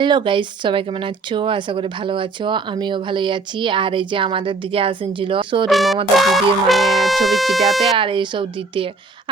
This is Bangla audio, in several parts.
হ্যালো গাইস, সবাই কেমন আছো? আশা করি ভালো আছো। আমিও ভালোই আছি। আর এই যে আমাদের দিকে আসেনছিল সরি মমতা দিদির মানে ছবি চিটাতে আর এইসব দিতে।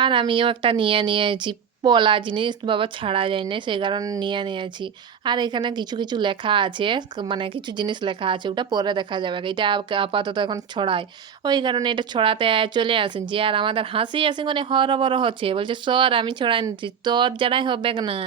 আর আমিও একটা নিয়ে নিয়েছি। পলা জিনিস বাবা ছাড়া যায় না, সেই কারণে নিয়ে নিয়েছি। আর এখানে কিছু কিছু লেখা আছে, মানে কিছু জিনিস লেখা আছে, ওটা পরে দেখা যাবে। এটা আপাতত এখন ছড়ায়, ওই কারণে এটা ছড়াতে চলে আসেন যে। আর আমাদের হাসি হাসি মানে হরবর হচ্ছে, বলছে সর আমি ছড়াই নিচ্ছি, তোর যারাই হবে না,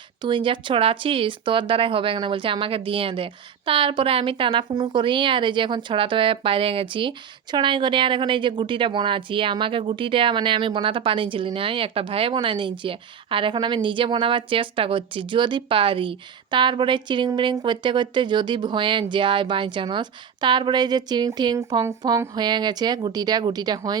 তুই যা ছড়াছিস তোর দ্বারাই হবে না, বলছে আমাকে দিয়ে দে। তারপরে আমি টানাকুনি করি আর এই যে এখন ছড়াতে পাইরে গেছি। ছড়াই করে আর এখন এই যে গুটিটা বানাচ্ছি। আমাকে গুটিটা মানে আমি বানাতে পারিছিলি না, একটা ভাইয়ে বানাই নিয়েছে। আর এখন আমি নিজে বানাবার চেষ্টা করছি, যদি পারি। তারপরে চিরিং বিরিং করতে করতে যদি হয়ে যায় বাই চান্স, তারপরে এই যে চিরিং টিরিং ফং ফং হয়ে গেছে গুটিটা হয়ে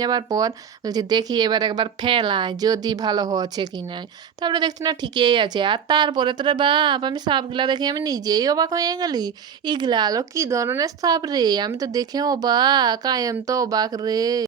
যাবার পর বলছি দেখি এবার একবার ফেলাই যদি ভালো হচ্ছে কি না। তারপরে দেখছি না ঠিকই আছে। আর তারপরে তোরে বাপ আমি সাপগুলা দেখে আমি নিজেই অবাক হয়ে গেলি। ইগলা আলো কি ধরনের সাপ রে, আমি তো দেখে অবাক, আই এম তো অবাক রে।